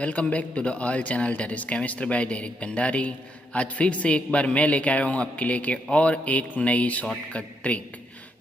Welcome back to the all channel that is chemistry by Derick Bhandari. आज फिर से एक बार मैं लेके आया हूँ आपके लिए कि और एक नई शॉर्टकट ट्रिक।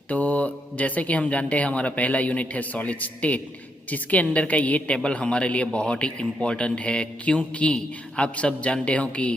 तो जैसे कि हम जानते हैं हमारा पहला यूनिट है सॉलिड स्टेट, जिसके अंदर का ये टेबल हमारे लिए बहुत ही इम्पोर्टेंट है, क्योंकि आप सब जानते हो कि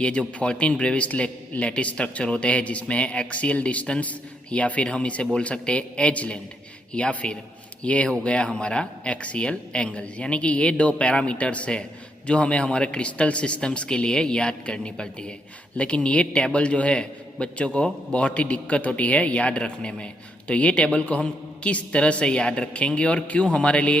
ये जो 14 ब्रेविस लैटिस स्ट्रक्चर होते हैं जिसमें है एक्सियल डिस्टेंस या फिर हम इसे बोल सकते हैं एज लेंथ, या फिर ये हो गया हमारा एक्सियल एंगल्स, यानी कि ये दो पैरामीटर्स है जो हमें हमारे क्रिस्टल सिस्टम्स के लिए याद करनी पड़ती है। लेकिन ये टेबल जो है बच्चों को बहुत ही दिक्कत होती है याद रखने में। तो ये टेबल को हम किस तरह से याद रखेंगे और क्यों हमारे लिए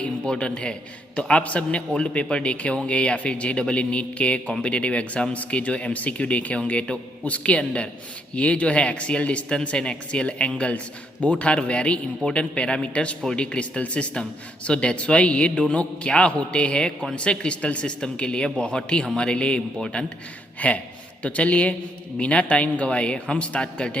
इम्पोर्टेंट है, तो आप सब ने ओल्ड पेपर देखे होंगे या फिर JEE नीट के कॉम्पिटिटिव एग्जाम्स के जो MCQ देखे होंगे, तो उसके अंदर ये जो है axial distance and axial angles both are very important parameters for the crystal system. So that's why ये दोनों क्या होते हैं, कौन से क्रिस्टल सिस्टम के लिए बहुत ही हमारे लिए इम्पोर्टेंट है। तो चलिए बिना टाइम गवाए हम स्टार्ट करते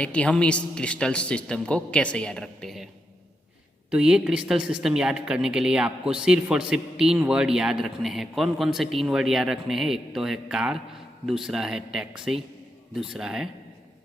हैं कि हम इस क्रिस्टल सिस्टम को कैसे याद रखते हैं। तो ये क्रिस्टल सिस्टम याद करने के लिए आपको सिर्फ और सिर्फ 3 वर्ड याद रखने हैं। कौन कौन से 3 वर्ड याद रखने हैं? एक तो है कार, दूसरा है टैक्सी, दूसरा है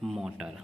मोटर।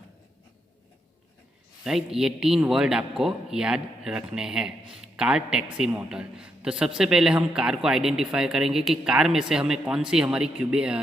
राइट, ये 3 वर्ड आपको याद रखने हैं, कार, टैक्सी, मोटर। तो सबसे पहले हम कार को आइडेंटिफाई करेंगे कि कार में से हमें कौन सी हमारी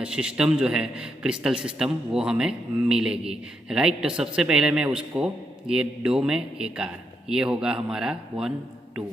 सिस्टम जो है क्रिस्टल सिस्टम वो हमें मिलेगी। राइट, तो सबसे पहले मैं उसको ये 2 में ये कार, ये होगा हमारा 1 2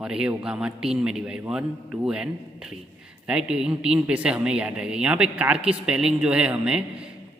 और ये होगा हमारा 3 में डिवाइड 1 2 एंड 3। राइट, इन 3 पे से हमें याद रहेगा। यहाँ पे कार की स्पेलिंग जो है हमें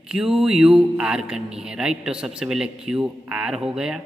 QUR करनी है। राइट, तो सबसे पहले QR हो गया,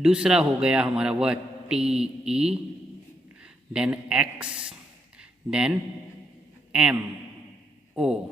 दूसरा हो गया हमारा word TE, then X, then MOTOR।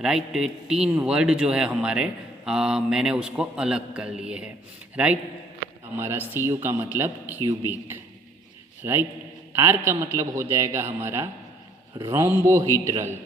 Right, तो ये 3 वर्ड जो है हमारे मैंने उसको अलग कर लिए हैं। राइट, हमारा CU का मतलब क्यूबिक। राइट, R का मतलब हो जाएगा हमारा रोम्बोहीड्रल,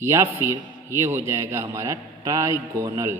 या फिर ये हो जाएगा हमारा ट्राइगोनल।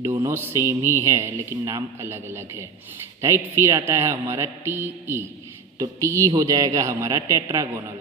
दोनों सेम ही है लेकिन नाम अलग अलग है। राइट, फिर आता है हमारा TE, तो TE हो जाएगा हमारा टेट्रागोनल।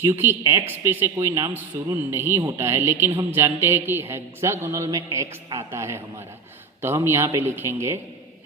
क्योंकि X पे से कोई नाम शुरू नहीं होता है, लेकिन हम जानते हैं कि हेक्सागोनल में X आता है हमारा, तो हम यहाँ पे लिखेंगे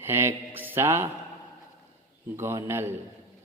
हेक्सागोनल।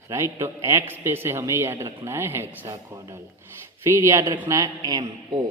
राइट, तो X पे से हमें याद रखना है हेक्सागोनल। फिर याद रखना है MO,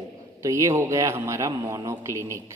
तो ये हो गया हमारा मोनोक्लिनिक।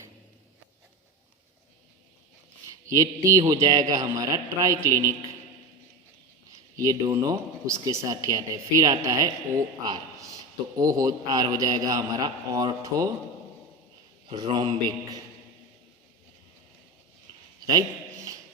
ये T हो जाएगा हमारा ट्राइक्लिनिक, ये दोनों उसके साथ ही आते हैं। फिर आता है OR, तो OR हो जाएगा हमारा ऑर्थो रोम्बिक। राइट,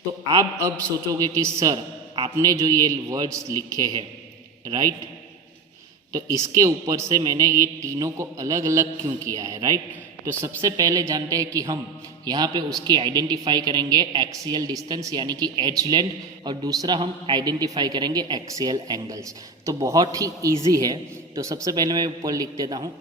तो आप अब सोचोगे कि सर आपने जो ये वर्ड्स लिखे हैं, राइट, तो इसके ऊपर से मैंने ये तीनों को अलग अलग क्यों किया है। राइट, तो सबसे पहले जानते हैं कि हम यहाँ पे उसकी आइडेंटिफाई करेंगे एक्सियल डिस्टेंस यानी कि एज लेंथ, और दूसरा हम आइडेंटिफाई करेंगे एक्सियल एंगल्स। तो बहुत ही इजी है। तो सबसे पहले मैं ऊपर लिख देता हूँ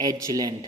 एज लेंथ।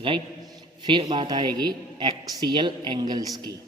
राइट, फिर बात आएगी एक्सियल एंगल्स की।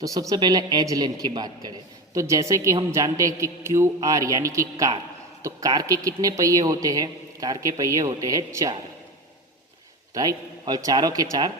तो सबसे पहले एज लेंथ की बात करें तो जैसे कि हम जानते हैं कि QR यानी कि कार, तो कार के कितने पहिए होते हैं? कार के पहिए होते हैं 4। राइट, और चारों के चार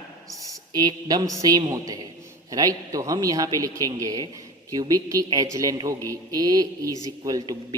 एकदम सेम होते हैं। राइट, तो हम यहाँ पे लिखेंगे क्यूबिक की एज लेंथ होगी A = B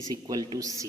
= C।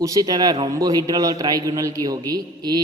उसी तरह रोम्बोहीड्रल और ट्राइगोनल की होगी A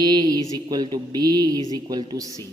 = B = C।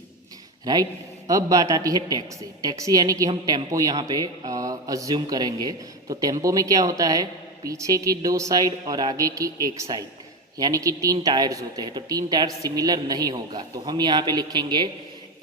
राइट, अब बात आती है टैक्सी। टैक्सी यानी कि हम टेम्पो यहाँ पे अज्यूम करेंगे। तो टेम्पो में क्या होता है? पीछे की 2 साइड और आगे की 1 साइड, यानी कि 3 टायर्स होते हैं। तो 3 टायर्स सिमिलर नहीं होगा, तो हम यहाँ पे लिखेंगे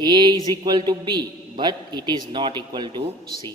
A = B but it is not equal to C।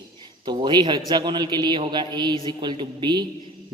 तो वही हेक्सागोनल के लिए होगा A = B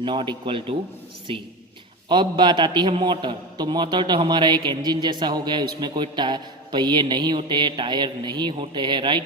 not equal to C। अब बात आती है मोटर। तो मोटर तो हमारा एक इंजन जैसा हो गया, इसमें कोई पहिए नहीं होते हैं, टायर नहीं होते हैं। राइट,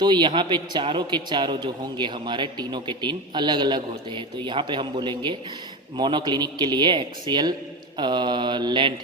तो यहाँ पे चारों के चारों जो होंगे हमारे तीनों के तीन अलग अलग होते हैं। तो यहाँ पे हम बोलेंगे मोनोक्लिनिक के लिए एक्सियल लेंथ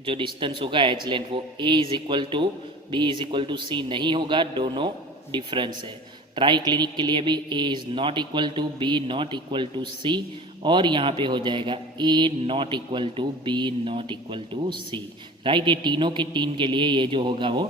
जो डिस्टेंस होगा एज लेंथ वो a is equal to B is equal to C नहीं होगा, दोनों डिफरेंस है। ट्राई क्लिनिक के लिए भी a is not equal to B not equal to C, और यहाँ पे हो जाएगा a not equal to B not equal to C, right. ये तीनों के तीन के लिए ये जो होगा वो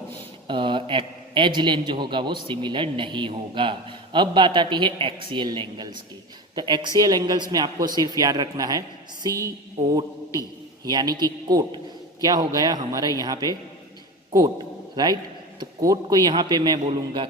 एज लेंथ जो होगा वो सिमिलर नहीं होगा। अब बात आती है एक्सियल एंगल्स की। तो एक्सियल एंगल्स में आपको सिर्फ याद रखना है COT, यानी कि कोट क्या हो गया हमारा यहाँ पे कोट, राइट। तो कोट को यहाँ पे मैं बोलूँगा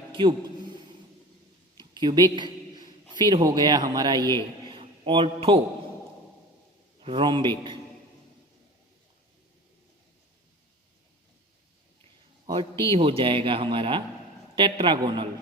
क्यूबिक, फिर हो गया हमारा ये ऑर्थो रोम्बिक, और टी हो जाएगा हमारा टेट्रागोनल।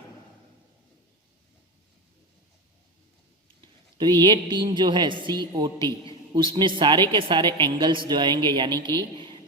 तो ये तीन जो है COT, उसमें सारे के सारे एंगल्स जो आएंगे, यानी कि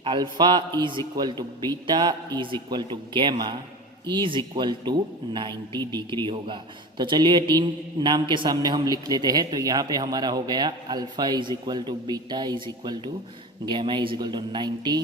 alpha is equal to beta is equal to gamma is equal to 90 degree होगा। तो चलिए तीन नाम के सामने हम लिख लेते हैं। तो यहाँ पे हमारा हो गया alpha is equal to beta is equal to gamma is equal to 90।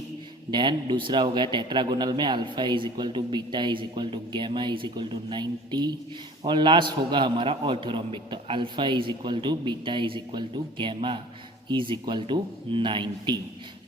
Then दूसरा हो गया टेट्रागोनल में alpha is equal to beta is equal to gamma is equal to 90, और लास्ट होगा हमारा ऑर्थोरोम्बिक। तो alpha is equal to beta is equal to gamma is equal to 90,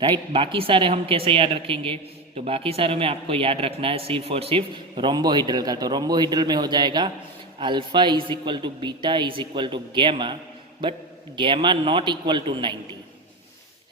right. बाकी सारे हम कैसे याद रखेंगे? तो बाकी सारे में आपको याद रखना है सिर्फ और सिर्फ रोम्बोहिड्रल का। तो रोम्बोहिड्रल में हो जाएगा alpha is equal to beta is equal to gamma, but gamma not equal to 90,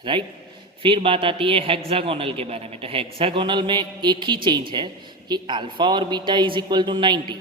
right. फिर बात आती है हेक्सागोनल के बारे में। तो हेक्सागोनल में एक ही चेंज है कि अल्फा और beta is equal to 90,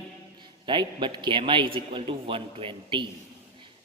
right, but gamma is equal to 120,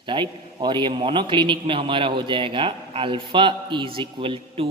right. और ये मोनोक्लिनिक में हमारा हो जाएगा alpha is equal to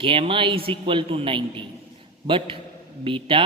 gamma is equal to 90, but beta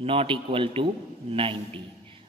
not equal to 90।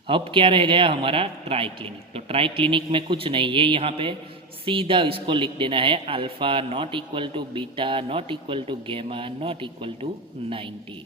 अब क्या रह गया हमारा ट्राई क्लिनिक। तो ट्राई क्लिनिक में कुछ नहीं है, यहाँ पे सीधा इसको लिख देना है alpha not equal to beta not equal to gamma not equal to 90,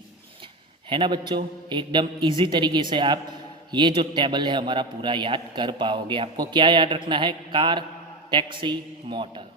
है ना बच्चों। एकदम इजी तरीके से आप ये जो टेबल है हमारा पूरा याद कर पाओगे। आपको क्या याद रखना है? Car, taxi, motor.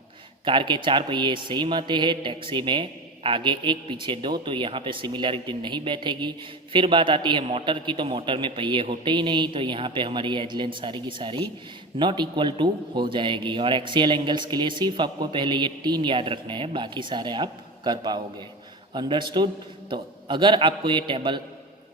कार के 4 पहिए सेम आते हैं, टैक्सी में आगे 1 पीछे 2, तो यहाँ पे सिमिलरिटी नहीं बैठेगी। फिर बात आती है मोटर की, तो मोटर में पहिए होते ही नहीं, तो यहाँ पे हमारी एज लेंथ सारी की सारी नॉट इक्वल टू हो जाएगी। और एक्सियल एंगल्स के लिए सिर्फ आपको पहले ये 3 याद रखने हैं, बाकी सारे आप कर पाओगे। अंडरस्टूड? तो अगर आपको ये टेबल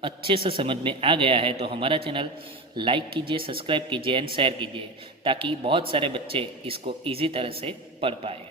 अच्छे से समझ में आ गया है तो हमारा चैनल लाइक कीजिए, सब्सक्राइब कीजिए एंड शेयर कीजिए, ताकि बहुत सारे बच्चे इसको इजी तरह से पढ़ पाए।